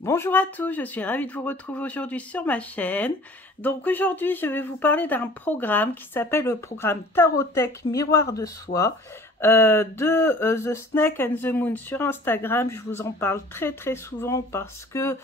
Bonjour à tous, je suis ravie de vous retrouver aujourd'hui sur ma chaîne. Donc aujourd'hui, je vais vous parler d'un programme qui s'appelle le programme Tarotech Miroir de Soi The Snake and the Moon sur Instagram. Je vous en parle très souvent parce que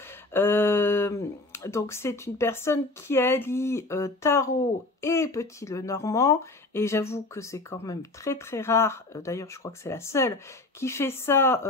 donc c'est une personne qui allie tarot et petit Lenormand. Et j'avoue que c'est quand même très rare, d'ailleurs je crois que c'est la seule qui fait ça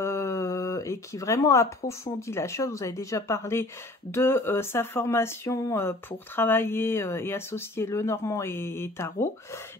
et qui vraiment approfondit la chose. Vous avez déjà parlé de sa formation pour travailler et associer Lenormand et tarot.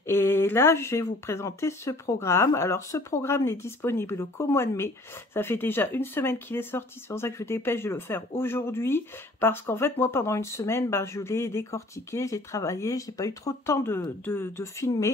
Et là je vais vous présenter ce programme. Alors ce programme n'est disponible qu'au mois de mai. Ça fait déjà une semaine qu'il est sorti, c'est pour ça que je dépêche de le faire aujourd'hui. Parce qu'en fait moi pendant une semaine, je l'ai décortiqué, j'ai travaillé, j'ai pas eu trop de temps de filmer.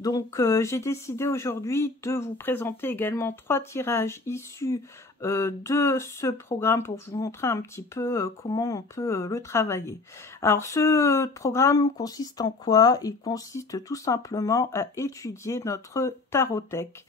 Donc j'ai décidé aujourd'hui de vous présenter également 3 tirages issus de ce programme pour vous montrer un petit peu comment on peut le travailler. Alors ce programme consiste en quoi? Il consiste tout simplement à étudier notre tarotech.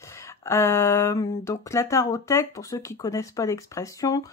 Donc la tarotech, pour ceux qui connaissent pas l'expression,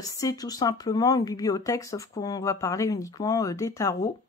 c'est tout simplement une bibliothèque, sauf qu'on va parler uniquement des tarots.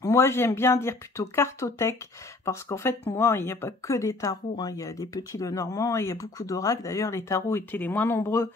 Moi, j'aime bien dire plutôt cartothèque, parce qu'en fait, moi, il n'y a pas que des tarots, hein. Il y a des petits Lenormand, il y a beaucoup d'oracles. D'ailleurs, les tarots étaient les moins nombreux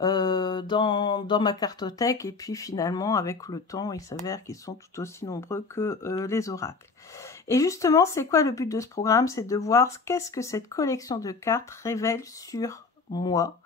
dans ma cartothèque, et puis finalement, avec le temps, il s'avère qu'ils sont tout aussi nombreux que les oracles. Et justement, c'est quoi le but de ce programme? C'est de voir qu'est-ce que cette collection de cartes révèle sur moi.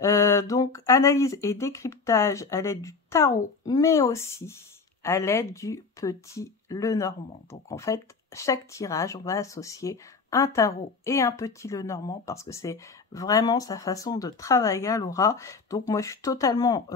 Donc, analyse et décryptage à l'aide du tarot, mais aussi à l'aide du petit Lenormand. Donc en fait, chaque tirage, on va associer un tarot et un petit Lenormand parce que c'est vraiment sa façon de travailler à l'aura. Donc moi, je suis totalement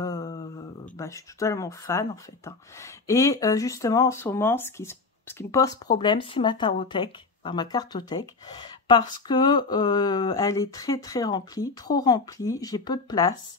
fan en fait. Hein. Et justement, en ce moment, ce qui me pose problème, c'est ma tarothèque, ma cartothèque, parce que elle est très remplie, trop remplie. J'ai peu de place.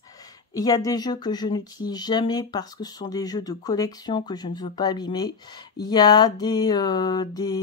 Il y a des jeux que je n'utilise jamais parce que ce sont des jeux de collection que je ne veux pas abîmer. Il y a des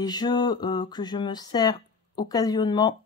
jeux que je me sers occasionnellement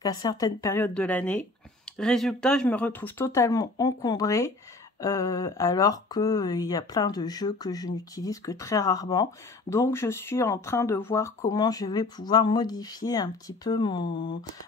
qu'à certaines périodes de l'année. Résultat, je me retrouve totalement encombrée alors qu'il y a plein de jeux que je n'utilise que très rarement. Donc, je suis en train de voir comment je vais pouvoir modifier un petit peu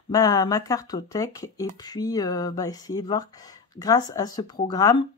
ma cartothèque et puis essayer de voir grâce à ce programme,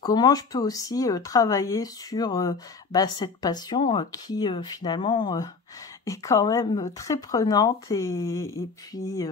comment je peux aussi travailler sur cette passion qui finalement est quand même très prenante et puis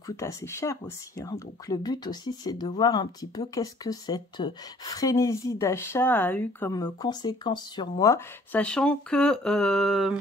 coûte assez cher aussi. Hein. Donc le but aussi, c'est de voir un petit peu qu'est-ce que cette frénésie d'achat a eu comme conséquence sur moi, sachant que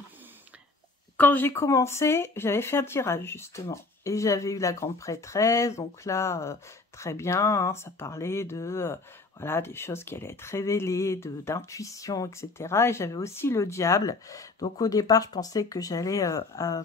quand j'ai commencé, j'avais fait un tirage justement. Et j'avais eu la grande prêtresse, donc là, très bien, hein, ça parlait de voilà, des choses qui allaient être révélées, d'intuition, etc. Et j'avais aussi le diable. Donc au départ, je pensais que j'allais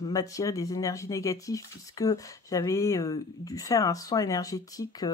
m'attirer des énergies négatives puisque j'avais dû faire un soin énergétique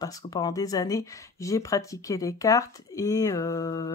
parce que pendant des années, j'ai pratiqué les cartes et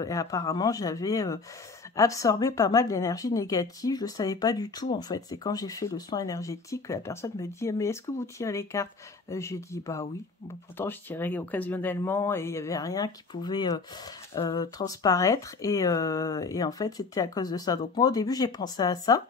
apparemment, j'avais absorbé pas mal d'énergie négative. Je ne savais pas du tout, en fait. C'est quand j'ai fait le soin énergétique que la personne me dit « Mais est-ce que vous tirez les cartes ?» J'ai dit « Bah oui. » Bon, pourtant, je tirais occasionnellement et il n'y avait rien qui pouvait transparaître. Et en fait, c'était à cause de ça. Donc moi, au début, j'ai pensé à ça.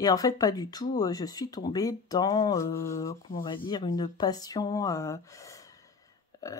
Et en fait, pas du tout. Je suis tombée dans, comment on va dire, une passion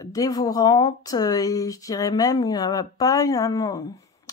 dévorante et je dirais même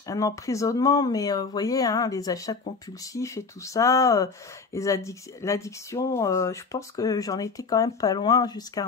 un emprisonnement, mais vous voyez, hein, les achats compulsifs et tout ça, l'addiction, je pense que j'en étais quand même pas loin jusqu'à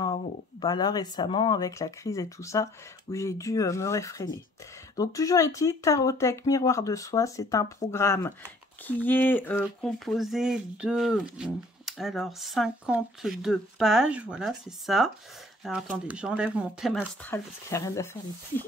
là récemment avec la crise et tout ça, où j'ai dû me réfréner. Donc toujours est-il, Tarotech Miroir de Soi, c'est un programme qui est composé de... Alors, 52 pages, voilà, c'est ça. Alors, attendez, j'enlève mon thème astral parce qu'il n'y a rien à faire ici.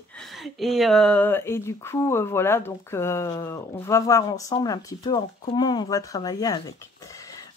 Et du coup, voilà, donc on va voir ensemble un petit peu comment on va travailler avec.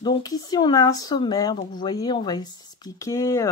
Donc ici, on a un sommaire. Donc, vous voyez, on va expliquer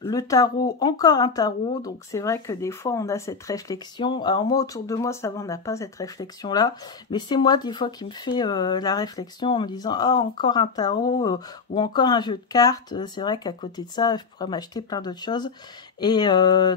le tarot, encore un tarot. Donc c'est vrai que des fois on a cette réflexion. Alors moi autour de moi ça va, on n'a pas cette réflexion là, mais c'est moi des fois qui me fait la réflexion en me disant ah encore un tarot ou encore un jeu de cartes. C'est vrai qu'à côté de ça je pourrais m'acheter plein d'autres choses et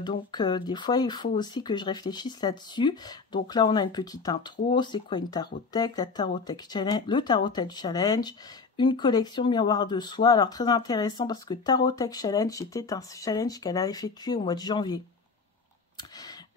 donc des fois il faut aussi que je réfléchisse là-dessus. Donc là on a une petite intro, c'est quoi une tarothèque, la tarothèque challenge, le tarothèque challenge, une collection miroir de soi. Alors très intéressant parce que Tarothèque Challenge, c'était un challenge qu'elle a effectué au mois de janvier.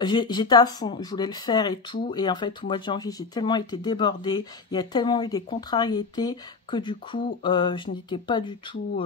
J'étais à fond, je voulais le faire et tout, et en fait au mois de janvier j'ai tellement été débordée, il y a tellement eu des contrariétés que du coup je n'étais pas du tout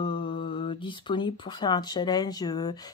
disponible pour faire un challenge,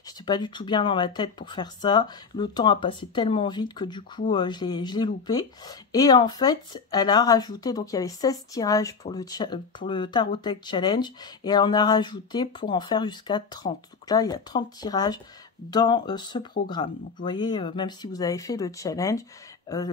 j'étais pas du tout bien dans ma tête pour faire ça, le temps a passé tellement vite que du coup je l'ai loupé, et en fait elle a rajouté, donc il y avait 16 tirages pour le Tarothèque Challenge, et elle en a rajouté pour en faire jusqu'à 30, donc là il y a 30 tirages dans ce programme. Donc vous voyez, même si vous avez fait le challenge,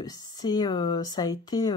ça a été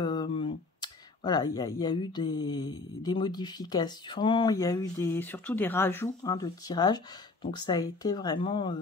voilà, il y a eu des modifications, il y a eu surtout des rajouts de tirage, donc ça a été vraiment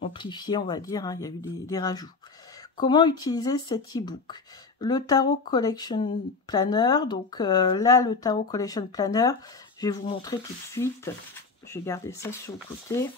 amplifié, on va dire, il y a eu des rajouts. Comment utiliser cet e-book? Le Tarot Collection Planner, donc là le Tarot Collection Planner, je vais vous montrer tout de suite. Je vais garder ça sur le côté.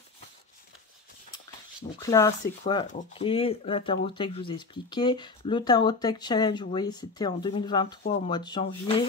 Donc là, c'est quoi? Ok, la Tarothèque, je vous ai expliqué. Le Tarothèque Challenge, vous voyez, c'était en 2023, au mois de janvier.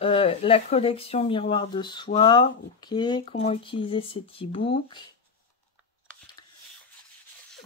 La collection Miroir de Soi. Ok, comment utiliser cet e-book?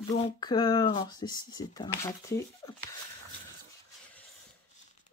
Donc, ceci, c'est un raté. Hop.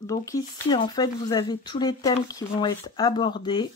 Donc ici, en fait, vous avez tous les thèmes qui vont être abordés.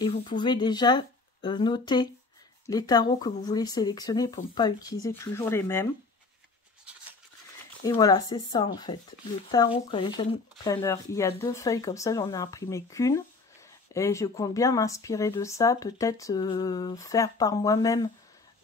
Et vous pouvez déjà noter les tarots que vous voulez sélectionner pour ne pas utiliser toujours les mêmes. Et voilà, c'est ça en fait. Le Tarot Collection Planner. Il y a 2 feuilles comme ça, j'en ai imprimé qu'une. Et je compte bien m'inspirer de ça. Peut-être faire par moi-même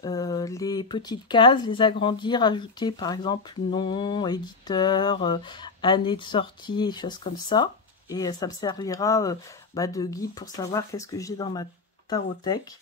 les petites cases, les agrandir, ajouter par exemple nom, éditeur, année de sortie, et choses comme ça. Et ça me servira de guide pour savoir qu'est-ce que j'ai dans ma tarothèque.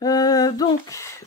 Donc,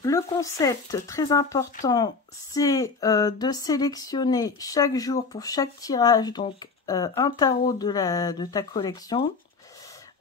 le concept très important, c'est de sélectionner chaque jour pour chaque tirage, donc un tarot de ta collection,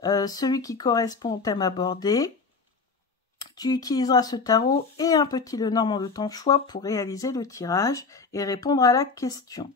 celui qui correspond au thème abordé. Tu utiliseras ce tarot et un petit Lenormand de ton choix pour réaliser le tirage et répondre à la question.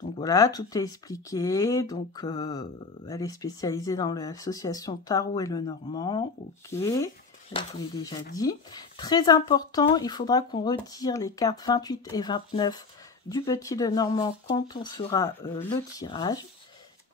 Donc voilà, tout est expliqué. Donc, elle est spécialisée dans l'association Tarot et Lenormand. Ok. Je vous l'ai déjà dit. Très important, il faudra qu'on retire les cartes 28 et 29 du petit Lenormand quand on fera le tirage.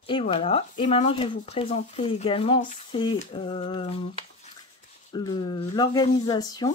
Et voilà. Et maintenant, je vais vous présenter également l'organisation.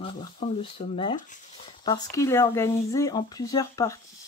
On va reprendre le sommaire. Parce qu'il est organisé en plusieurs parties.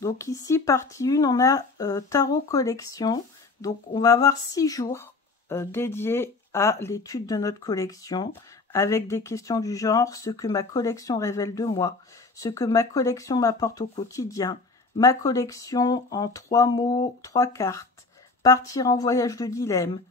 Donc ici, partie 1, on a Tarot Collection. Donc on va avoir 6 jours dédiés à l'étude de notre collection, avec des questions du genre ce que ma collection révèle de moi, ce que ma collection m'apporte au quotidien, ma collection en 3 mots, 3 cartes, partir en voyage de dilemme,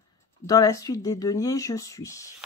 dans la suite des deniers, je suis.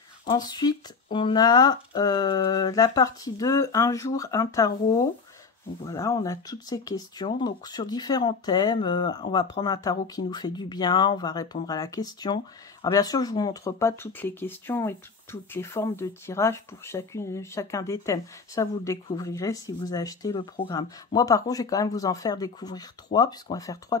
Ensuite, on a la partie 2, un jour, un tarot. Donc voilà, on a toutes ces questions. Donc sur différents thèmes, on va prendre un tarot qui nous fait du bien, on va répondre à la question. Alors bien sûr, je ne vous montre pas toutes les questions et toutes les formes de tirage pour chacun des thèmes. Ça, vous le découvrirez si vous achetez le programme. Moi, par contre, je vais quand même vous en faire découvrir 3, puisqu'on va faire 3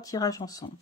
tirages ensemble.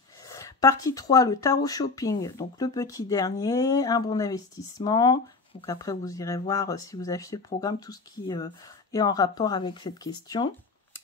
Partie 3, le tarot shopping. Donc le petit dernier, un bon investissement. Donc après, vous irez voir si vous achetez le programme, tout ce qui est en rapport avec cette question.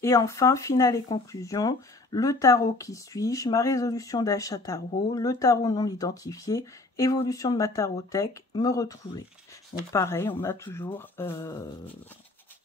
Et enfin, finale et conclusion, le tarot qui suis-je, ma résolution d'achat tarot, le tarot non identifié, évolution de ma tarothèque, me retrouver. Donc pareil, on a toujours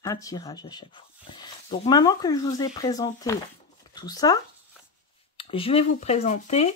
un tirage à chaque fois. Donc maintenant que je vous ai présenté tout ça, je vais vous présenter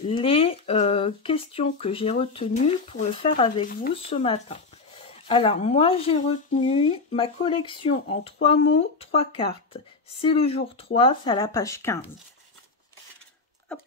les questions que j'ai retenues pour le faire avec vous ce matin. Alors, moi, j'ai retenu ma collection en 3 mots, 3 cartes. C'est le jour 3, c'est à la page 15. Hop.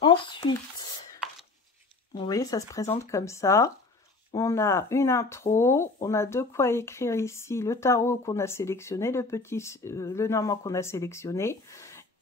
Ensuite, vous voyez, ça se présente comme ça. On a une intro, on a de quoi écrire ici le tarot qu'on a sélectionné, le normand qu'on a sélectionné,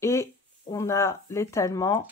et on a l'étalement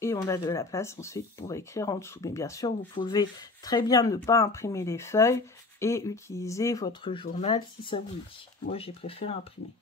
et on a de la place ensuite pour écrire en dessous. Mais bien sûr, vous pouvez très bien ne pas imprimer les feuilles et utiliser votre journal si ça vous dit. Moi, j'ai préféré imprimer.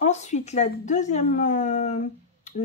Ensuite, le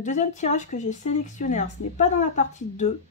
deuxième tirage que j'ai sélectionné, hein, ce n'est pas dans la partie 2.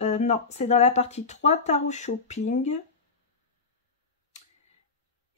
Non, c'est dans la partie 3, tarot shopping.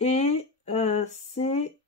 Et c'est...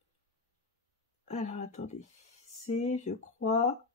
Alors, attendez. C'est, je crois...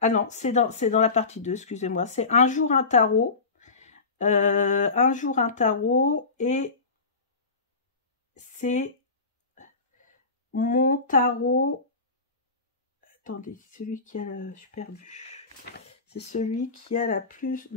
Ah non, c'est dans la partie 2, excusez-moi. C'est un jour un tarot. Un jour un tarot. Et c'est mon tarot... Attendez, celui qui a... Je suis perdue. C'est celui qui a le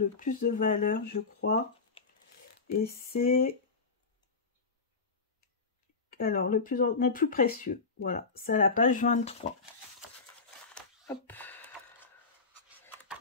plus de valeur, je crois. Et c'est... Alors, mon plus précieux. Voilà, c'est à la page 23. Hop.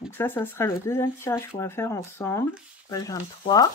Donc ça sera le deuxième tirage qu'on va faire ensemble. Page 23.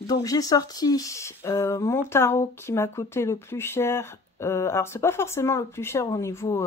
Donc, j'ai sorti mon tarot qui m'a coûté le plus cher. Alors, c'est pas forcément le plus cher au niveau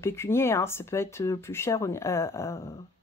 pécunier, hein, ça peut être le plus cher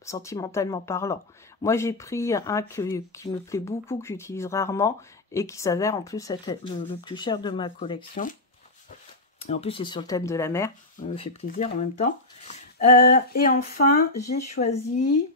sentimentalement parlant. Moi, j'ai pris un qui me plaît beaucoup, que j'utilise rarement et qui s'avère en plus être le plus cher de ma collection. Et en plus, c'est sur le thème de la mer, ça me fait plaisir en même temps. Et enfin, j'ai choisi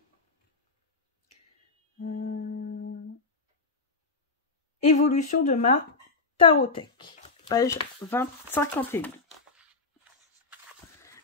Évolution de ma tarothèque. Page 51.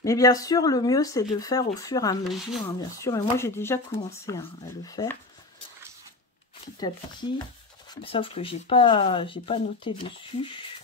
Mais bien sûr, le mieux, c'est de faire au fur et à mesure, hein, bien sûr. Et moi, j'ai déjà commencé à le faire petit à petit. Sauf que j'ai pas noté dessus.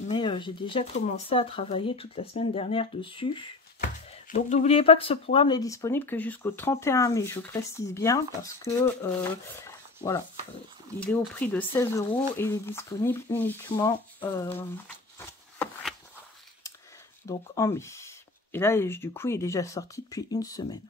Mais j'ai déjà commencé à travailler toute la semaine dernière dessus. Donc, n'oubliez pas que ce programme n'est disponible que jusqu'au 31 mai. Je précise bien parce que... voilà, il est au prix de 16 € et il est disponible uniquement donc en mai. Et là, du coup, il est déjà sorti depuis une semaine.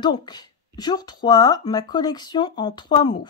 Donc, jour 3, ma collection en 3 mots.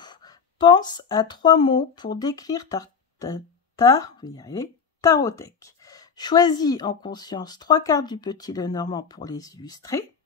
Pense à 3 mots pour décrire tarothèque. Choisis en conscience 3 cartes du Petit Lenormand pour les illustrer.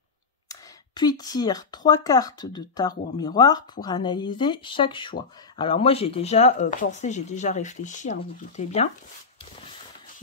Puis tire 3 cartes de tarot en miroir pour analyser chaque choix. Alors moi j'ai déjà pensé, j'ai déjà réfléchi, hein, vous doutez bien.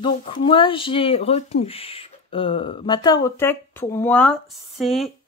Donc moi j'ai retenu ma tarothèque, pour moi c'est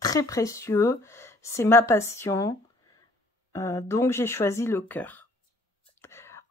très précieux, c'est ma passion, donc j'ai choisi le cœur.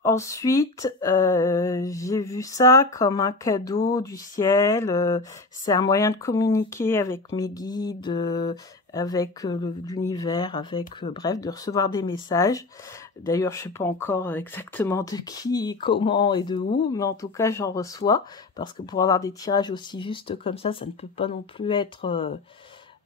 Ensuite, j'ai vu ça comme un cadeau du ciel. C'est un moyen de communiquer avec mes guides, avec l'univers, avec bref, de recevoir des messages. D'ailleurs, je ne sais pas encore exactement de qui, comment et de où, mais en tout cas, j'en reçois. Parce que pour avoir des tirages aussi justes comme ça ne peut pas non plus être...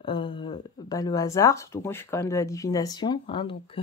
le hasard, surtout moi je fais quand même de la divination, hein, donc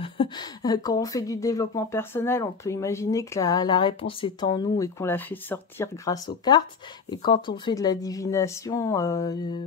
quand on fait du développement personnel, on peut imaginer que la réponse est en nous et qu'on la fait sortir grâce aux cartes, et quand on fait de la divination,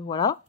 voilà,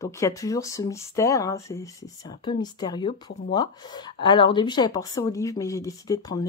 donc il y a toujours ce mystère, hein, c'est un peu mystérieux pour moi. Alors au début j'avais pensé au livre, mais j'ai décidé de prendre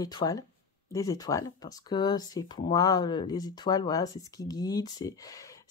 des étoiles, parce que c'est pour moi, les étoiles, voilà, c'est ce qui guide,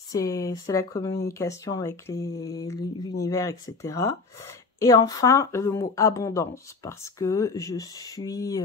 c'est la communication avec l'univers, etc. Et enfin, le mot abondance, parce que je suis...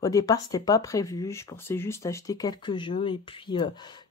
au départ, c'était pas prévu. Je pensais juste acheter quelques jeux. Et puis,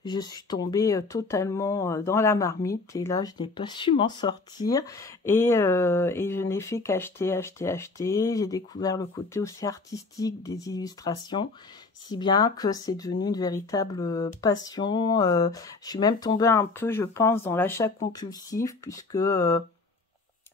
je suis tombée totalement dans la marmite. Et là, je n'ai pas su m'en sortir. Et je n'ai fait qu'acheter, acheter. J'ai découvert le côté aussi artistique des illustrations, si bien que c'est devenu une véritable passion. Je suis même tombée un peu, je pense, dans l'achat compulsif, puisque...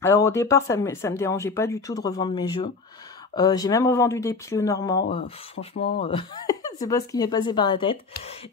alors au départ, ça me dérangeait pas du tout de revendre mes jeux. J'ai même revendu des piles normands. Franchement, C'est pas ce qui m'est passé par la tête.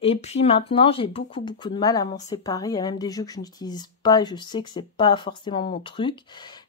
Et puis maintenant, j'ai beaucoup de mal à m'en séparer. Il y a même des jeux que je n'utilise pas et je sais que c'est pas forcément mon truc.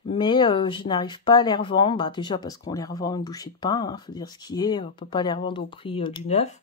Mais je n'arrive pas à les revendre. Bah, déjà parce qu'on les revend une bouchée de pain, hein, faut dire ce qui est. On peut pas les revendre au prix du neuf.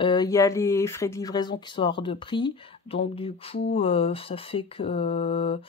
Il y a les frais de livraison qui sont hors de prix. Donc du coup, ça fait que...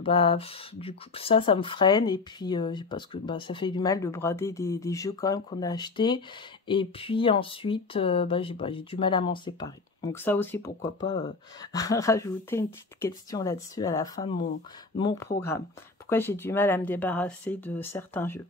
bah du coup ça me freine et puis parce que bah, ça fait du mal de brader des jeux quand même qu'on a achetés et puis ensuite j'ai du mal à m'en séparer, donc ça aussi pourquoi pas rajouter une petite question là-dessus à la fin de mon programme, pourquoi j'ai du mal à me débarrasser de certains jeux.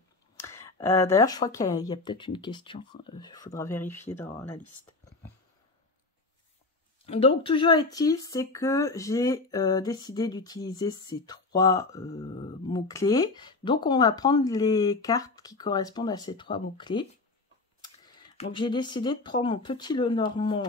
D'ailleurs je crois qu'il y a peut-être une question, il faudra vérifier dans la liste. Donc, toujours est-il, c'est que j'ai décidé d'utiliser ces trois mots-clés. Donc, on va prendre les cartes qui correspondent à ces trois mots-clés. Donc, j'ai décidé de prendre mon petit Lenormand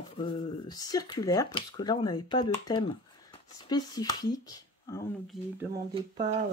circulaire, parce que là, on n'avait pas de thème spécifique. Hein, on ne nous demandait pas,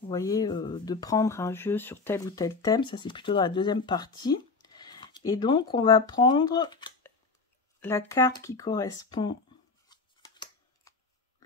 vous voyez, de prendre un jeu sur tel ou tel thème. Ça, c'est plutôt dans la deuxième partie. Et donc, on va prendre... la carte qui correspond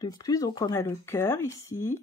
le plus, donc on a le cœur ici.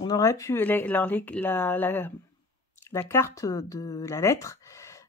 On aurait pu, la carte de la lettre,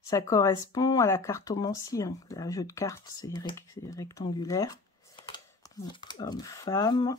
ça correspond à la cartomancie, hein. Un jeu de cartes, c'est rectangulaire. Donc, homme, femme,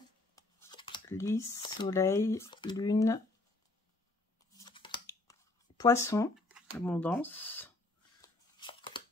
lys, soleil, lune, poisson, abondance.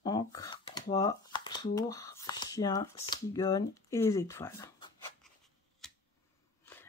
Encre, croix, tour, chien, cigogne et les étoiles.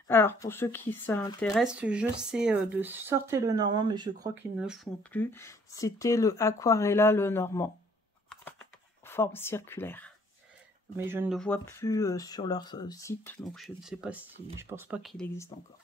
Alors, pour ceux qui s'intéressent, ce jeu, c'est de Sortez Lenormand, mais je crois qu'ils ne le font plus. C'était le Aquarella Lenormand, forme circulaire. Mais je ne le vois plus sur leur site, donc je ne sais pas si... je pense pas qu'il existe encore.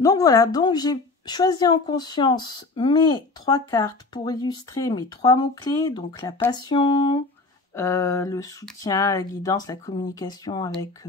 Donc voilà, donc j'ai choisi en conscience mes trois cartes pour illustrer mes trois mots-clés. Donc la passion, le soutien, la guidance, la communication avec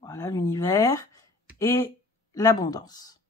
voilà, l'univers et l'abondance.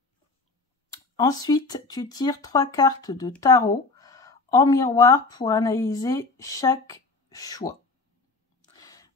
Ensuite, tu tires trois cartes de tarot en miroir pour analyser chaque choix.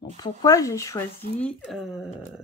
Donc pourquoi j'ai choisi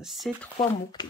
ces trois mots-clés?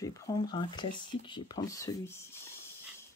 Je vais prendre un classique, je vais prendre celui-ci.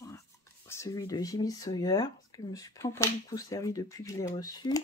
Voilà. Celui de Jimmy Sawyer, parce que je ne me suis pas beaucoup servi depuis que je l'ai reçu.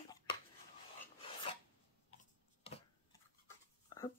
Hop.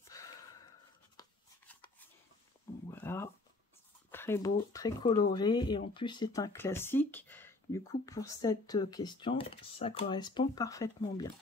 Voilà. Très beau, très coloré, et en plus c'est un classique. Du coup, pour cette question, ça correspond parfaitement bien.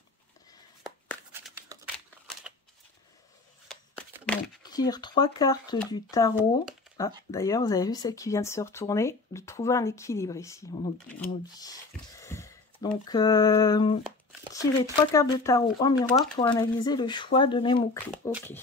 Donc, tire trois cartes du tarot. Ah, d'ailleurs, vous avez vu celle qui vient de se retourner, de trouver un équilibre ici, on nous dit. Donc, tirer trois cartes de tarot en miroir pour analyser le choix de mes mots-clés. Ok.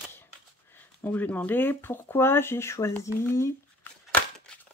Donc, je vais demander pourquoi j'ai choisi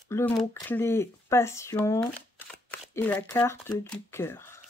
le mot-clé passion et la carte du cœur.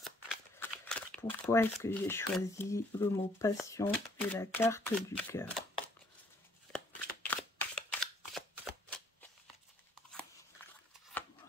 Pourquoi est-ce que j'ai choisi le mot passion et la carte du cœur?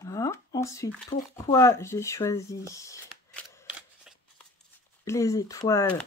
Voilà. Ensuite, pourquoi j'ai choisi les étoiles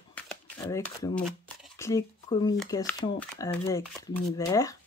avec le mot clé communication avec l'univers,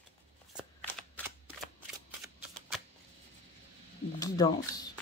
guidance.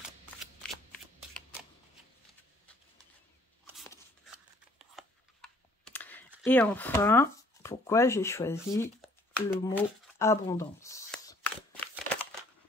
Et enfin, pourquoi j'ai choisi le mot abondance.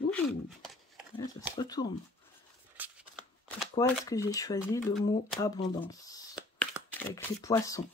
Ouh, ouais, ça se retourne. Pourquoi est-ce que j'ai choisi le mot abondance avec les poissons?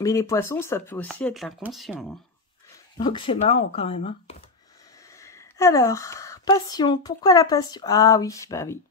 Mais les poissons, ça peut aussi être l'inconscient. Donc c'est marrant quand même. Hein. Alors, passion. Pourquoi la passion? Ah oui, bah oui.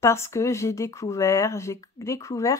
Parce que j'ai découvert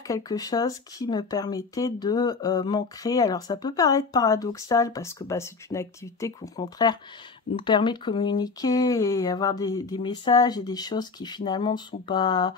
quelque chose qui me permettait de m'ancrer. Alors ça peut paraître paradoxal parce que bah, c'est une activité qui au contraire nous permet de communiquer et avoir des messages et des choses qui finalement ne sont pas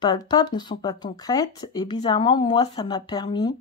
palpables, ne sont pas concrètes. Et bizarrement, moi, ça m'a permis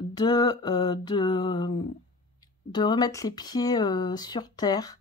de de remettre les pieds sur terre,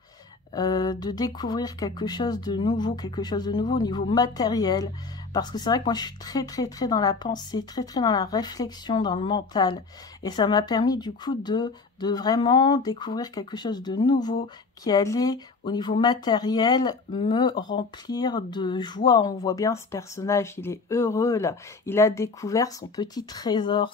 de découvrir quelque chose de nouveau au niveau matériel. Parce que c'est vrai que moi, je suis très dans la pensée, très dans la réflexion, dans le mental. Et ça m'a permis, du coup, de vraiment découvrir quelque chose de nouveau qui allait, au niveau matériel, me remplir de joie. On voit bien ce personnage, il est heureux, là. Il a découvert son petit trésor,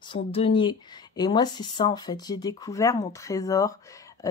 son denier. Et moi, c'est ça, en fait. J'ai découvert mon trésor.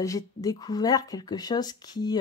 J'ai découvert quelque chose qui...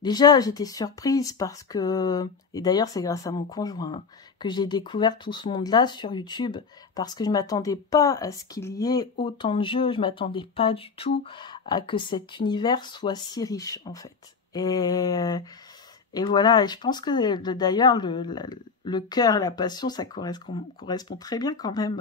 Déjà, j'étais surprise parce que, et d'ailleurs c'est grâce à mon conjoint, hein, que j'ai découvert tout ce monde-là sur YouTube, parce que je m'attendais pas à ce qu'il y ait autant de jeux, je m'attendais pas du tout à que cet univers soit si riche en fait. Et voilà, et je pense que d'ailleurs le cœur et la passion, ça correspond très bien quand même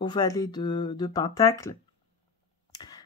au valet de Pentacle.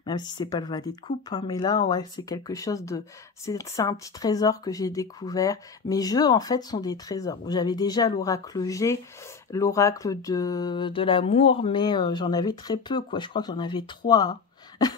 Même si c'est pas le valet de coupe, hein, mais là, ouais, c'est quelque chose de... C'est un petit trésor que j'ai découvert. Mes jeux, en fait, sont des trésors. Bon, j'avais déjà l'oracle G, l'oracle de l'amour, mais j'en avais très peu, quoi. Je crois que j'en avais 3, hein,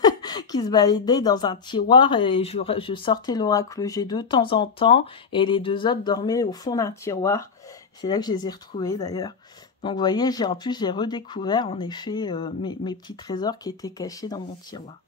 qui se baladaient dans un tiroir, et je sortais l'oracle G de temps en temps, et les 2 autres dormaient au fond d'un tiroir. C'est là que je les ai retrouvés, d'ailleurs. Donc, vous voyez, en plus, j'ai redécouvert, en effet, mes petits trésors qui étaient cachés dans mon tiroir.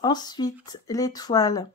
Ensuite, l'étoile.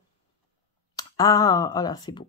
Ah, oh là, c'est beau.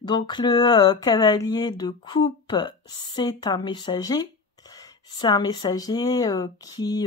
Donc, le cavalier de coupe, c'est un messager. C'est un messager qui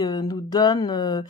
nous donne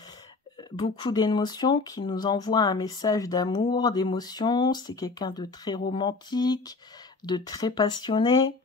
beaucoup d'émotions, qui nous envoie un message d'amour, d'émotion. C'est quelqu'un de très romantique, de très passionné.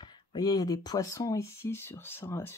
Vous voyez, il y a des poissons ici sur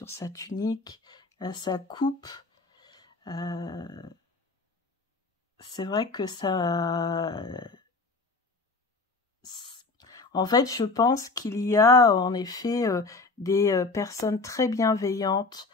sa tunique, sa coupe. C'est vrai que ça... En fait, je pense qu'il y a en effet des personnes très bienveillantes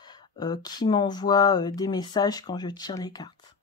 qui m'envoient des messages quand je tire les cartes.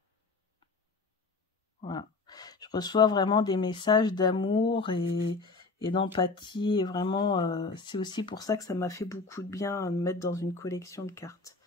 Voilà. Je reçois vraiment des messages d'amour et d'empathie. Et vraiment, c'est aussi pour ça que ça m'a fait beaucoup de bien de me mettre dans une collection de cartes.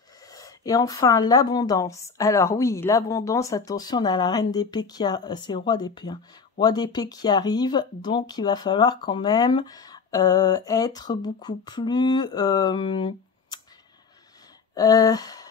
Et enfin, l'abondance. Alors oui, l'abondance, attention, on a la reine d'épée qui c'est le roi d'épée. Hein. Roi d'épée qui arrive, donc il va falloir quand même être beaucoup plus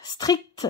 strict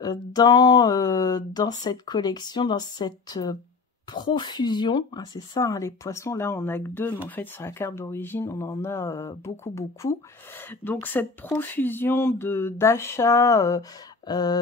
dans cette collection, dans cette profusion. Hein, c'est ça, hein, les poissons, là on n'a que 2, mais en fait sur la carte d'origine, on en a beaucoup. Donc cette profusion d'achats,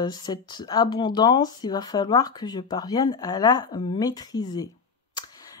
cette abondance, il va falloir que je parvienne à la maîtriser.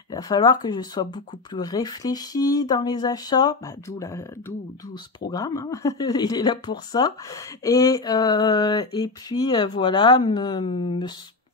Il va falloir que je sois beaucoup plus réfléchie dans mes achats, bah, d'où ce programme, hein. Il est là pour ça. Et puis voilà,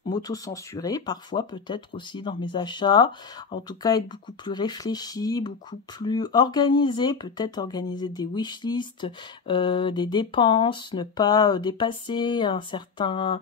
m'auto-censurer parfois peut-être aussi dans mes achats, en tout cas être beaucoup plus réfléchi, beaucoup plus organisé, peut-être organiser des wishlists, des dépenses, ne pas dépasser un certain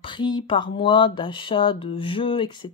prix par mois d'achat de jeux, etc.,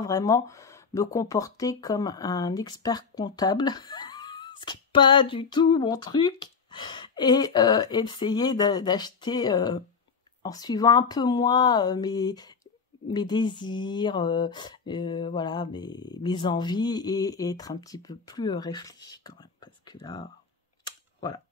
vraiment me comporter comme un expert comptable, ce qui n'est pas du tout mon truc, et essayer d'acheter en suivant un peu moins mes désirs, voilà, mes envies, et être un petit peu plus réfléchi quand même, parce que là, voilà.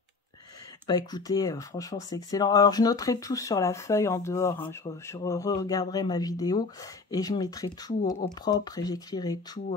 Bah écoutez, franchement c'est excellent. Alors je noterai tout sur la feuille en dehors, hein. Je regarderai ma vidéo et je mettrai tout au propre et j'écrirai tout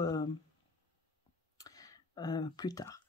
plus tard.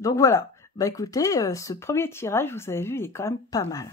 Donc voilà, bah écoutez, ce premier tirage, vous avez vu, il est quand même pas mal.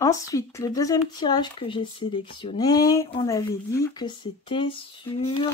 Ensuite, le deuxième tirage que j'ai sélectionné, on avait dit que c'était sur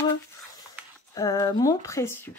Mon précieux.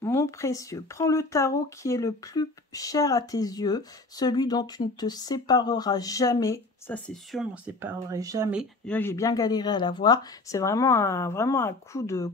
Mon précieux, prends le tarot qui est le plus cher à tes yeux, celui dont tu ne te sépareras jamais. Ça, c'est sûr, je ne m'en séparerai jamais. Déjà, j'ai bien galéré à l'avoir. C'est vraiment un coup de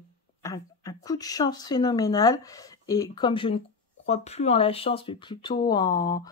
chance phénoménal. Et comme je ne crois plus en la chance, mais plutôt en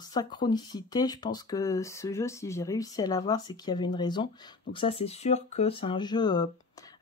synchronicité, je pense que ce jeu, si j'ai réussi à l'avoir, c'est qu'il y avait une raison. Donc ça, c'est sûr que c'est un jeu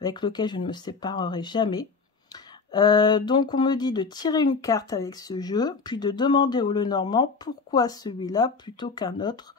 avec lequel je ne me séparerai jamais. Donc on me dit de tirer une carte avec ce jeu, puis de demander au Lenormand pourquoi celui-là plutôt qu'un autre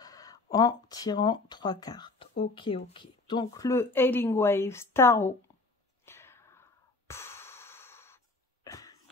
en tirant 3 cartes. Ok, ok. Donc le Healing Waves Tarot.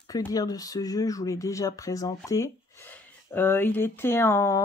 Que dire de ce jeu? Je vous l'ai déjà présenté. Il était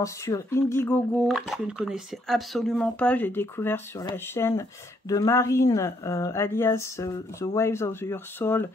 sur Indiegogo, je ne connaissais absolument pas, j'ai découvert sur la chaîne de Marine, alias The Waves of Your Soul,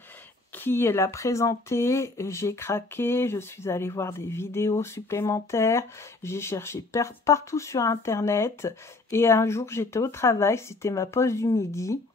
qui l'a présenté. J'ai craqué, je suis allée voir des vidéos supplémentaires, j'ai cherché partout sur internet, et un jour j'étais au travail, c'était ma pause du midi,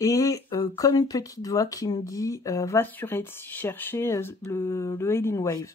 et comme une petite voix qui me dit va sur Etsy chercher le Healing Wave.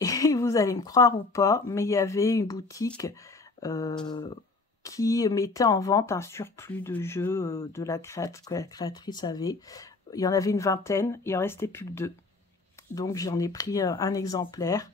Et vous allez me croire ou pas, mais il y avait une boutique qui mettait en vente un surplus de jeux que la créatrice avait. Il y en avait une vingtaine, il en restait plus que 2. Donc j'en ai pris un exemplaire.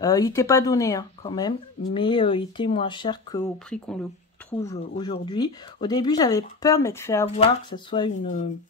Il n'était pas donné hein, quand même, mais il était moins cher qu'au prix qu'on le trouve aujourd'hui. Au début, j'avais peur de m'être fait avoir, que ce soit une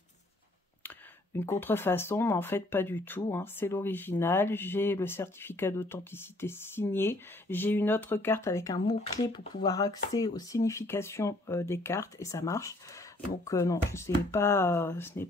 contrefaçon, mais en fait pas du tout, hein. C'est l'original. J'ai le certificat d'authenticité signé, j'ai une autre carte avec un mot-clé pour pouvoir accéder aux significations des cartes, et ça marche. Donc non, je sais pas, je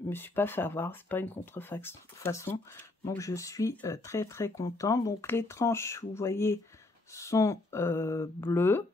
me suis pas fait avoir, c'est pas une contrefaçon, donc je suis très très content. Donc les tranches, vous voyez, sont bleues.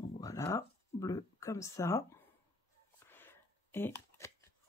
Donc, voilà, bleu comme ça. Et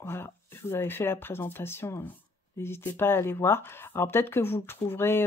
voilà, je vous avais fait la présentation, n'hésitez pas à aller voir. Alors peut-être que vous le trouverez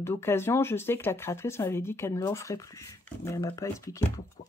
d'occasion, je sais que la créatrice m'avait dit qu'elle ne l'en ferait plus, mais elle ne m'a pas expliqué pourquoi.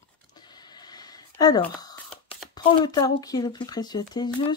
Alors, prends le tarot qui est le plus précieux à tes yeux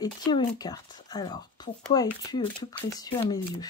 et tire une carte. Alors, pourquoi es-tu le plus précieux à mes yeux ?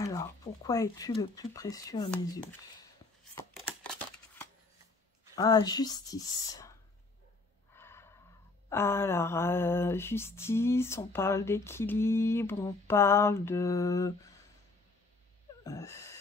Alors, pourquoi es-tu le plus précieux à mes yeux? Ah, justice. Alors, justice, on parle d'équilibre, on parle de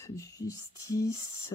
justice,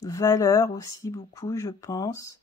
valeur aussi beaucoup, je pense.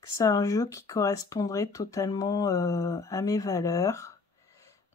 Que c'est un jeu qui correspondrait totalement à mes valeurs.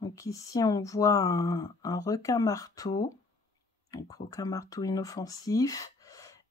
Donc ici, on voit un requin-marteau. Donc requin-marteau inoffensif.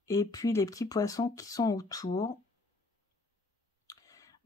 Et puis les petits poissons qui sont autour.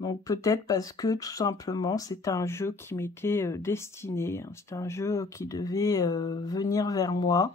Donc peut-être parce que tout simplement c'est un jeu qui m'était destiné. C'est un jeu qui devait venir vers moi.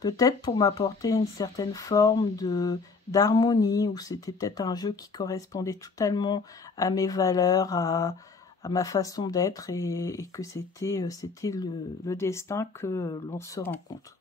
Peut-être pour m'apporter une certaine forme d'harmonie, ou c'était peut-être un jeu qui correspondait totalement à mes valeurs, à ma façon d'être, et que c'était le destin que l'on se rencontre.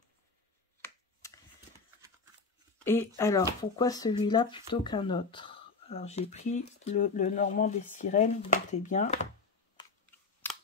Et alors, pourquoi celui-là plutôt qu'un autre? Alors, j'ai pris le Normand des sirènes, vous doutez bien.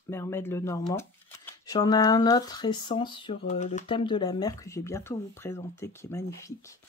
Mermaid le Normand. J'en ai un autre récent sur le thème de la mer que je vais bientôt vous présenter, qui est magnifique.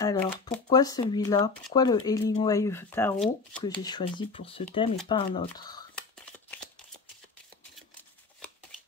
Alors, pourquoi celui-là? Pourquoi le Healing Wave Tarot que j'ai choisi pour ce thème et pas un autre?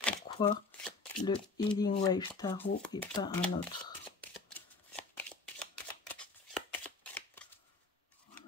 Pourquoi le Healing Wave Tarot et pas un autre?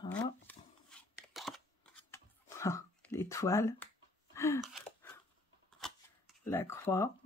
Voilà. Ah, l'étoile. La croix.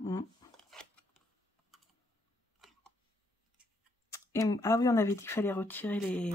Et, ah oui, on avait dit qu'il fallait retirer les...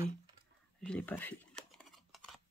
Je ne l'ai pas fait.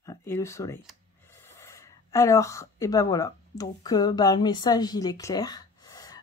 Ah, et le soleil. Alors, et ben voilà. Donc, le message, il est clair.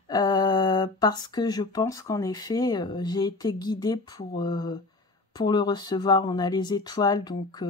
Parce que je pense qu'en effet, j'ai été guidée pour le recevoir. On a les étoiles, donc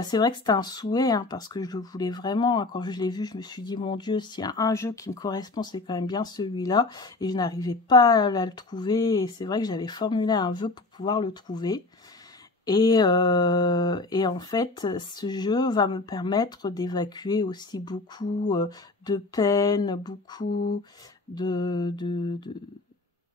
c'est vrai que c'était un souhait, hein, parce que je le voulais vraiment, hein. Quand je l'ai vu, je me suis dit, mon Dieu, s'il y a un jeu qui me correspond, c'est quand même bien celui-là, et je n'arrivais pas à le trouver, et c'est vrai que j'avais formulé un vœu pour pouvoir le trouver, et en fait, ce jeu va me permettre d'évacuer aussi beaucoup de peine, beaucoup de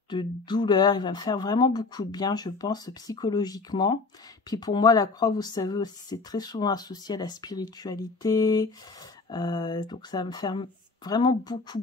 douleur. Il va me faire vraiment beaucoup de bien, je pense, psychologiquement. Puis pour moi, la croix, vous savez aussi, c'est très souvent associé à la spiritualité. Donc ça va me faire vraiment beaucoup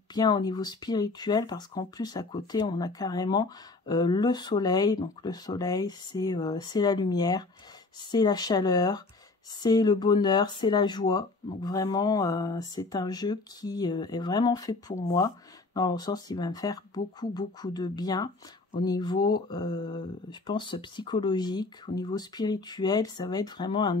bien au niveau spirituel, parce qu'en plus à côté on a carrément le soleil. Donc le soleil c'est la lumière, c'est la chaleur, c'est le bonheur, c'est la joie. Donc vraiment c'est un jeu qui est vraiment fait pour moi, dans le sens il va me faire beaucoup de bien au niveau je pense psychologique, au niveau spirituel. Ça va être vraiment un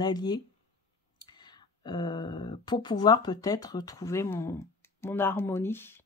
allié pour pouvoir peut-être trouver mon harmonie,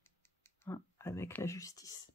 hein, avec la justice.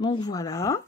Donc voilà.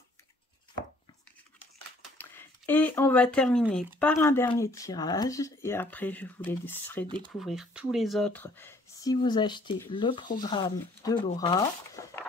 Et on va terminer par un dernier tirage. Et après, je vous laisserai découvrir tous les autres si vous achetez le programme de Laura.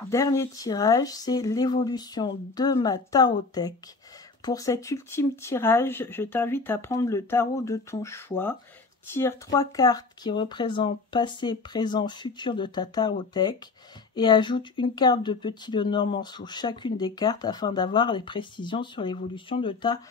Dernier tirage, c'est l'évolution de ma tarothèque. Pour cet ultime tirage, je t'invite à prendre le tarot de ton choix. Tire 3 cartes qui représentent passé, présent, futur de ta tarothèque et ajoute une carte de Petit Lenormand sur chacune des cartes afin d'avoir des précisions sur l'évolution de ta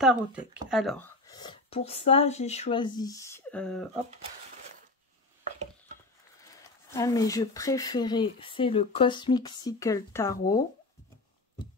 tarothèque. Alors, pour ça, j'ai choisi hop, un de mes jeux préférés, c'est le Cosmic Sickle Tarot.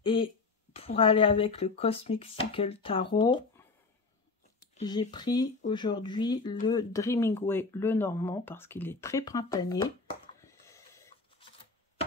Et pour aller avec le Cosmic Sickle Tarot, j'ai pris aujourd'hui le Dreaming Way Lenormand parce qu'il est très printanier.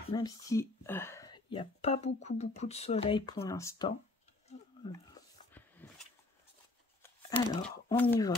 Même si il n'y a pas beaucoup de soleil pour l'instant. Alors, on y va.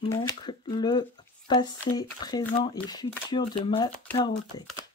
Donc, le passé, présent et futur de ma tarothèque.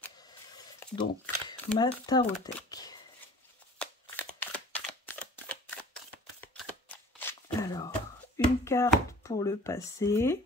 Donc, ma tarothèque. Alors, une carte pour le passé,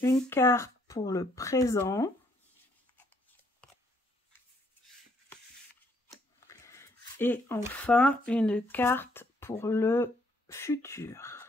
une carte pour le présent et enfin une carte pour le futur.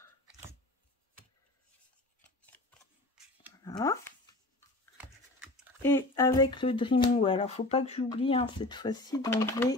Voilà. Et avec le Dreaming Way, alors faut pas que j'oublie cette fois-ci d'enlever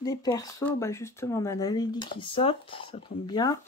des persos. Bah justement, on a la Lady qui saute, ça tombe bien.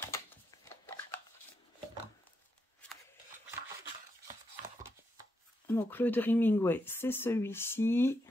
Donc le Dreaming Way, c'est celui-ci.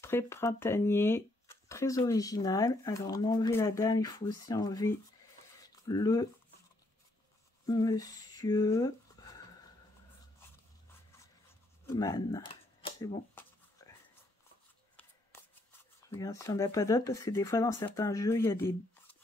Très printanier, très original. Alors on a enlevé la dame, il faut aussi enlever le monsieur Man. C'est bon. Je regarde si on n'a pas d'autres, parce que des fois dans certains jeux, il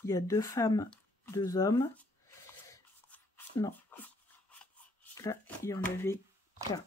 y a 2 femmes, 2 hommes. Non. Là, il y en avait qu'un.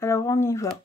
Alors on y va.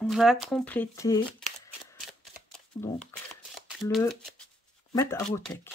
On va compléter donc ma tarothèque.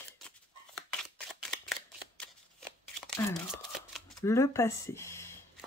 Alors, le passé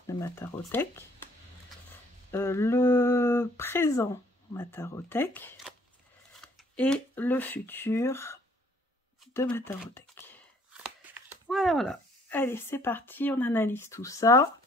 de ma tarothèque, le présent de ma tarothèque et le futur de ma tarothèque. Voilà. Allez, c'est parti, on analyse tout ça.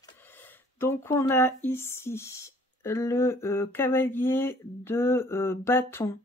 Donc, on a ici le cavalier de bâton.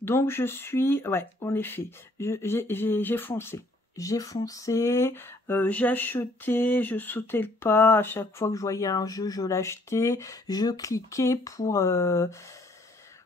Donc, je suis... Ouais, en effet, j'ai foncé. J'ai foncé, j'ai acheté, je sautais le pas. À chaque fois que je voyais un jeu, je l'achetais. Je cliquais pour...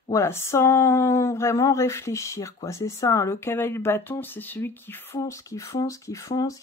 voilà, sans vraiment réfléchir, quoi. C'est ça, hein, le cavalier de bâton, c'est celui qui fonce, qui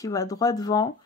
va droit devant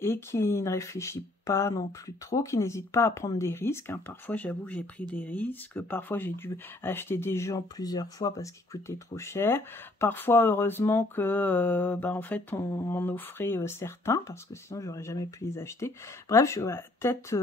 et qui ne réfléchit pas non plus trop, qui n'hésite pas à prendre des risques. Hein. Parfois, j'avoue que j'ai pris des risques. Parfois, j'ai dû acheter des jeux en plusieurs fois parce qu'ils coûtaient trop cher. Parfois, heureusement que, en fait, on m'en offrait certains parce que sinon, j'aurais jamais pu les acheter. Bref, tête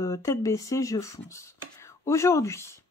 baissée, je fonce. Aujourd'hui,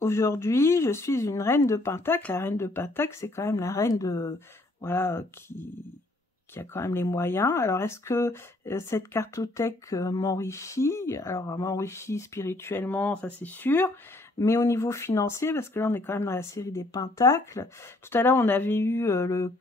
aujourd'hui, je suis une reine de Pentacle. La reine de Pentacle, c'est quand même la reine de... Voilà, qui a quand même les moyens. Alors, est-ce que cette cartothèque m'enrichit? Alors, elle m'enrichit spirituellement, ça c'est sûr. Mais au niveau financier, parce que là, on est quand même dans la série des Pentacles. Tout à l'heure, on avait eu le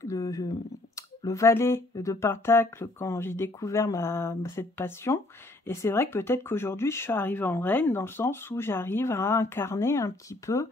valet de Pentacle quand j'ai découvert cette passion. Et c'est vrai que peut-être qu'aujourd'hui, je suis arrivée en reine, dans le sens où j'arrive à incarner un petit peu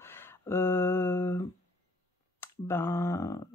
ben,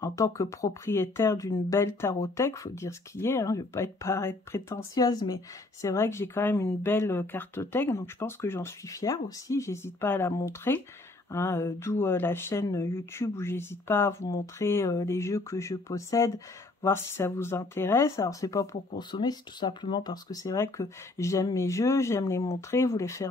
en tant que propriétaire d'une belle tarothèque, faut dire ce qui est, hein, je ne veux pas paraître prétentieuse, mais c'est vrai que j'ai quand même une belle cartothèque, donc je pense que j'en suis fière aussi, j'hésite pas à la montrer, hein, d'où la chaîne YouTube où j'hésite pas à vous montrer les jeux que je possède, voir si ça vous intéresse. Alors c'est pas pour consommer, c'est tout simplement parce que c'est vrai que j'aime mes jeux, j'aime les montrer, vous les faire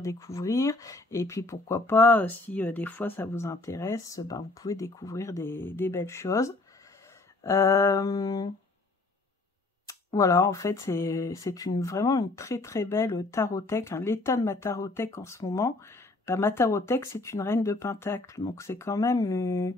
découvrir, et puis pourquoi pas, si des fois ça vous intéresse, ben, vous pouvez découvrir des belles choses. Voilà, en fait c'est vraiment une très très belle tarothèque, hein. L'état de ma tarothèque en ce moment, ben, ma tarothèque c'est une reine de pentacle, donc c'est quand même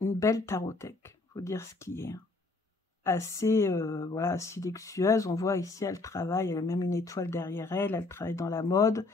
une belle tarothèque, faut dire ce qui est, hein. Assez voilà, assez luxueuse. On voit ici elle travaille, elle a même une étoile derrière elle, elle travaille dans la mode,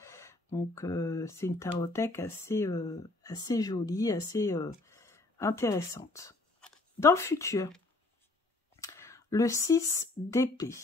donc c'est une tarothèque assez assez jolie, assez intéressante. Dans le futur, le 6 d'épée.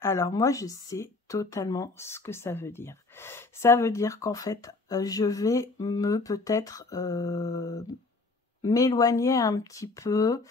Alors moi je sais totalement ce que ça veut dire. Ça veut dire qu'en fait je vais peut-être m'éloigner un petit peu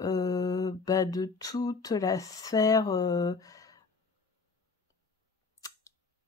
de toute la sphère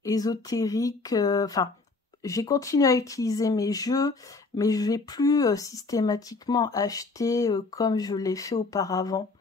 ésotérique. Enfin, j'ai continué à utiliser mes jeux, mais je vais plus systématiquement acheter comme je l'ai fait auparavant.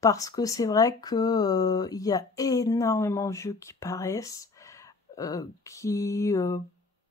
Parce que c'est vrai que il y a énormément de jeux qui paraissent,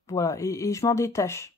voilà, et je m'en détache.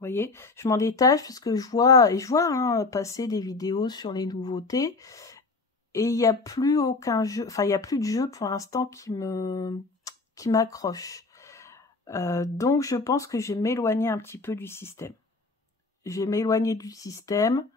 Vous voyez, je m'en détache parce que je vois hein, passer des vidéos sur les nouveautés et il n'y a plus aucun jeu, enfin il n'y a plus de jeu pour l'instant qui m'accroche. Donc je pense que je vais m'éloigner un petit peu du système. Je vais m'éloigner du système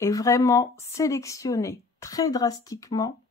et vraiment sélectionner très drastiquement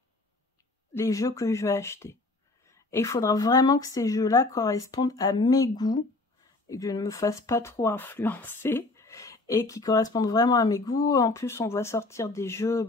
les jeux que je vais acheter. Et il faudra vraiment que ces jeux-là correspondent à mes goûts et que je ne me fasse pas trop influencer et qui correspondent vraiment à mes goûts. En plus, on va sortir des jeux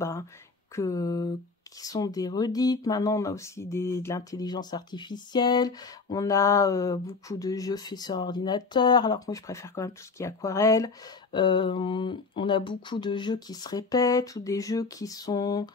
qui sont des redites. Maintenant, on a aussi de l'intelligence artificielle. On a beaucoup de jeux faits sur ordinateur, alors que moi, je préfère quand même tout ce qui est aquarelle. On a beaucoup de jeux qui se répètent ou des jeux qui sont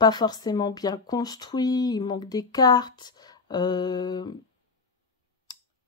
pas forcément bien construits. Il manque des cartes.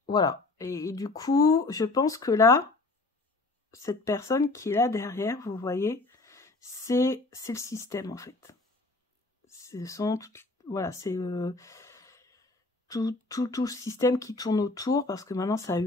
Voilà. Et du coup, je pense que là, cette personne qui est là derrière, vous voyez, c'est le système en fait. Voilà, c'est tout le système qui tourne autour, parce que maintenant ça a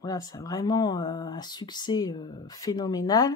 voilà, ça a vraiment un succès phénoménal.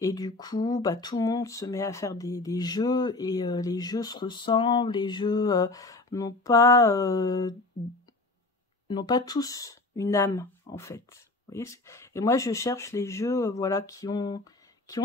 Et du coup, tout le monde se met à faire des jeux et les jeux se ressemblent, les jeux n'ont pas tous une âme en fait. Vous voyez, et moi je cherche les jeux voilà, qui ont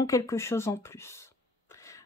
quelque chose en plus.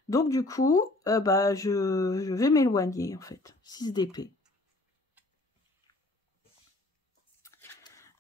Donc du coup, je vais m'éloigner en fait. 6 d'épée.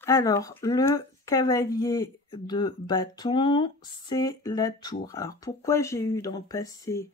Alors, le cavalier de bâton, c'est la tour. Alors, pourquoi j'ai eu dans le passé...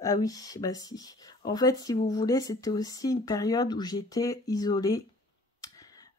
Ah oui, bah si. En fait, si vous voulez, c'était aussi une période où j'étais isolée.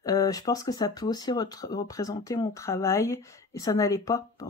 Je pense que ça peut aussi représenter mon travail et ça n'allait pas. En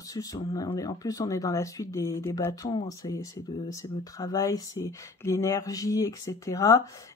plus, on est dans la suite des bâtons, c'est le travail, c'est l'énergie, etc.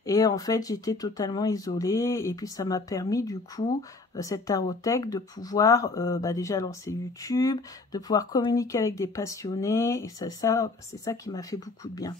Et en fait, j'étais totalement isolée et puis ça m'a permis du coup, cette tarothèque, de pouvoir déjà lancer YouTube, de pouvoir communiquer avec des passionnés et c'est ça qui m'a fait beaucoup de bien.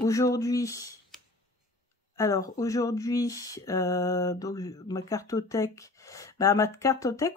Aujourd'hui... Alors aujourd'hui, donc ma cartothèque,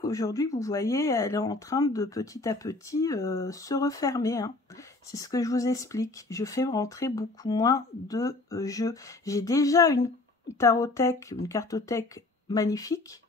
aujourd'hui, vous voyez, elle est en train de petit à petit se refermer, hein. C'est ce que je vous explique. Je fais rentrer beaucoup moins de jeux. J'ai déjà une tarothèque, une cartothèque magnifique,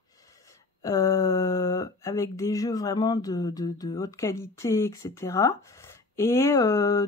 avec des jeux vraiment de haute qualité, etc. Et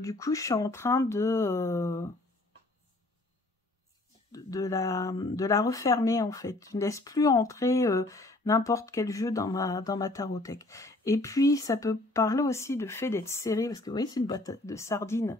du coup, je suis en train de la refermer en fait. Je ne laisse plus entrer n'importe quel jeu dans ma tarothèque. Et puis ça peut parler aussi de fait d'être serré, parce que vous voyez, c'est une boîte de sardines.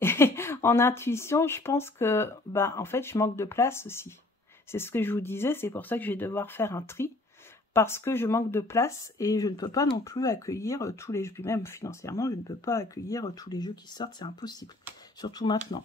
Et en intuition, je pense que en fait je manque de place aussi. C'est ce que je vous disais, c'est pour ça que je vais devoir faire un tri, parce que je manque de place et je ne peux pas non plus accueillir tous les jeux, puis même financièrement, je ne peux pas accueillir tous les jeux qui sortent, c'est impossible, surtout maintenant.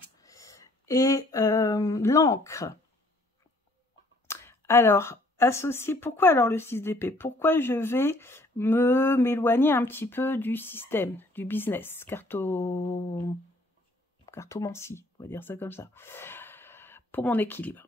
Et l'encre. Alors, associé, pourquoi alors le 6 d'épée? Pourquoi je vais m'éloigner un petit peu du système, du business, cartomancie, on va dire ça comme ça, pour mon équilibre.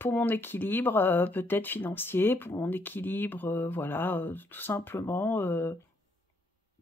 Pour mon équilibre, peut-être financier, pour mon équilibre, voilà, tout simplement,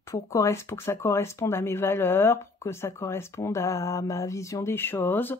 pour que ça corresponde à mes valeurs, pour que ça corresponde à ma vision des choses.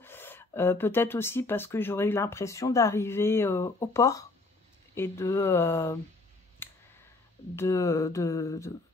Peut-être aussi parce que j'aurais eu l'impression d'arriver au port et de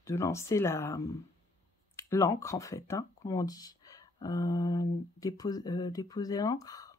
lancer l'encre, en fait, hein, comme on dit. Déposer l'encre,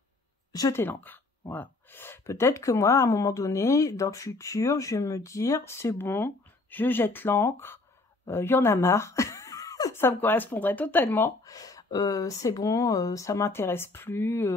jeter l'encre, voilà. Peut-être que moi, à un moment donné, dans le futur, je vais me dire, c'est bon, je jette l'encre, y en a marre, ça me correspondrait totalement, c'est bon, ça m'intéresse plus,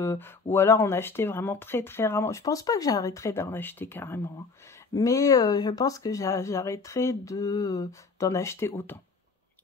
ou alors en acheter vraiment très très rarement. Je pense pas que j'arrêterai d'en acheter carrément, hein, mais je pense que j'arrêterai d'en acheter autant,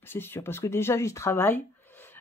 c'est sûr, parce que déjà j'y travaille,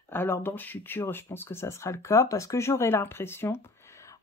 alors dans le futur, je pense que ça sera le cas, parce que j'aurai l'impression...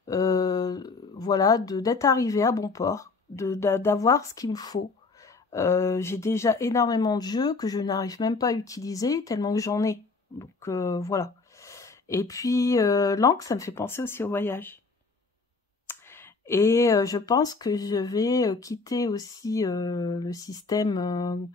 voilà, d'être arrivé à bon port, d'avoir ce qu'il me faut. J'ai déjà énormément de jeux que je n'arrive même pas à utiliser tellement que j'en ai. Donc voilà. Et puis l'encre, ça me fait penser aussi au voyage. Et je pense que je vais quitter aussi le système.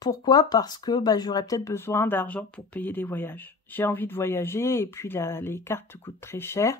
Pourquoi? Parce que bah, j'aurais peut-être besoin d'argent pour payer des voyages. J'ai envie de voyager et puis les cartes coûtent très cher.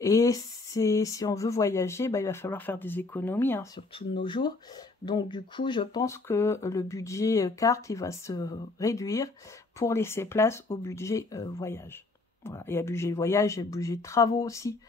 Et si on veut voyager, bah, il va falloir faire des économies, hein, surtout de nos jours. Donc du coup, je pense que le budget carte, il va se réduire pour laisser place au budget voyage. Voilà. Et à budget voyage et budget de travaux aussi.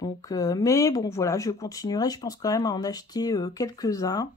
Donc, mais bon, voilà, je continuerai, je pense quand même à en acheter quelques-uns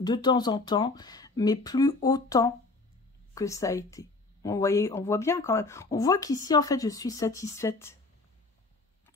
de temps en temps, mais plus autant que ça a été. On voit bien quand même. On voit qu'ici, en fait, je suis satisfaite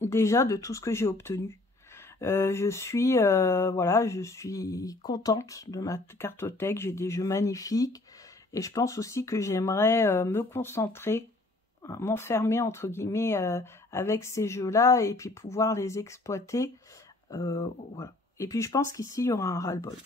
déjà de tout ce que j'ai obtenu. Voilà, je suis contente de ma cartothèque. J'ai des jeux magnifiques. Et je pense aussi que j'aimerais me concentrer, hein, m'enfermer, entre guillemets, avec ces jeux-là et puis pouvoir les exploiter. Voilà. Et puis, je pense qu'ici, il y aura un ras-le-bol.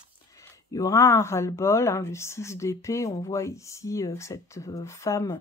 Il y aura un ras-le-bol, hein, le 6 d'épée. On voit ici cette femme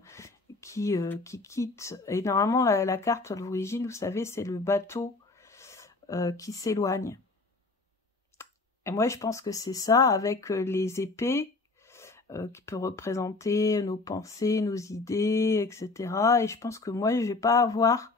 qui quitte. Et normalement, la carte à l'origine, vous savez, c'est le bateau qui s'éloigne. Et moi, je pense que c'est ça, avec les épées, qui peut représenter nos pensées, nos idées, etc. Et je pense que moi, je vais pas avoir...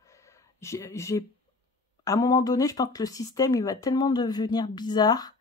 à un moment donné, je pense que le système, il va tellement devenir bizarre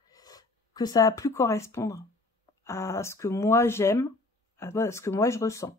que ça va plus correspondre à ce que moi j'aime, à ce que moi je ressens.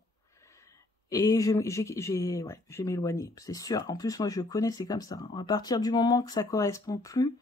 Et je vais m'éloigner, c'est sûr. En plus, moi je connais, c'est comme ça. À partir du moment que ça correspond plus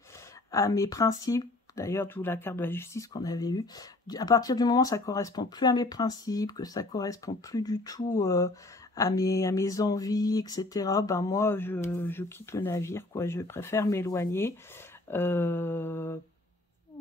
à mes principes, d'ailleurs d'où la carte de la justice qu'on avait eue, à partir du moment où ça correspond plus à mes principes, que ça correspond plus du tout à mes envies, etc., ben moi je quitte le navire, quoi. Je préfère m'éloigner.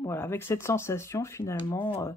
Voilà, avec cette sensation finalement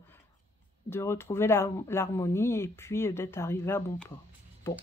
de retrouver l'harmonie et puis d'être arrivé à bon port. Bon,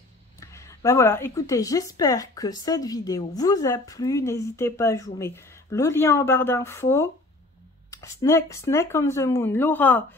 ben voilà, écoutez, j'espère que cette vidéo vous a plu. N'hésitez pas, je vous mets le lien en barre d'infos. Snake on the Moon, Laura,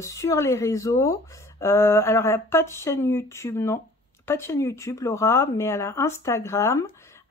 sur les réseaux. Alors, elle n'a pas de chaîne YouTube, non, pas de chaîne YouTube, Laura, mais elle a Instagram.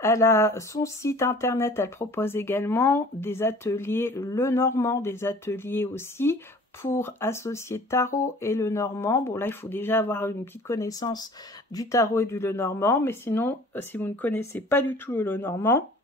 Elle a son site internet, elle propose également des ateliers Lenormand, des ateliers aussi pour associer tarot et Lenormand. Bon là, il faut déjà avoir une petite connaissance du tarot et du Lenormand, mais sinon, si vous ne connaissez pas du tout le Lenormand,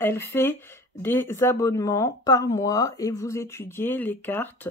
elle fait des abonnements par mois et vous étudiez les cartes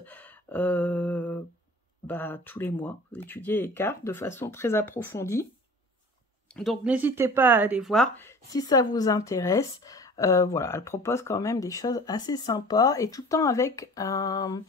tous les mois. Vous étudiez les cartes de façon très approfondie. Donc, n'hésitez pas à aller voir si ça vous intéresse. Voilà, elle propose quand même des choses assez sympas et tout le temps avec un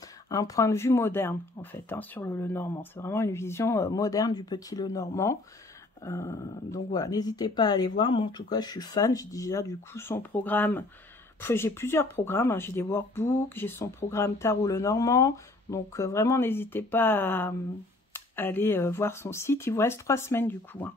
point de vue moderne, en fait, hein, sur le Lenormand. C'est vraiment une vision moderne du petit Lenormand. Donc, voilà, n'hésitez pas à aller voir. Moi, en tout cas, je suis fan. J'ai déjà, du coup, son programme J'ai plusieurs programmes, hein. J'ai des workbooks, j'ai son programme Tarot Le Normand. Donc vraiment, n'hésitez pas à aller voir son site. Il vous reste 3 semaines du coup, hein,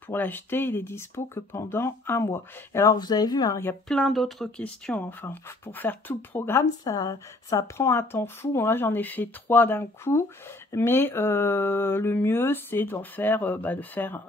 pour l'acheter. Il est dispo que pendant 1 mois. Et alors, vous avez vu, hein, il y a plein d'autres questions. Enfin, pour faire tout le programme, ça prend un temps fou. Bon, là, j'en ai fait 3 d'un coup. Mais le mieux, c'est d'en faire, de faire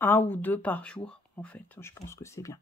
1 ou 2 par jour, en fait. Je pense que c'est bien.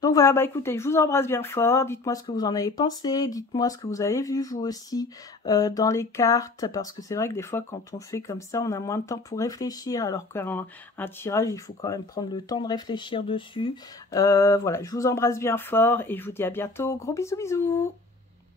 Donc voilà, bah écoutez, je vous embrasse bien fort. Dites-moi ce que vous en avez pensé. Dites-moi ce que vous avez vu, vous aussi, dans les cartes. Parce que c'est vrai que des fois, quand on fait comme ça, on a moins de temps pour réfléchir. Alors qu'un tirage, il faut quand même prendre le temps de réfléchir dessus. Voilà, je vous embrasse bien fort et je vous dis à bientôt. Gros bisous, bisous!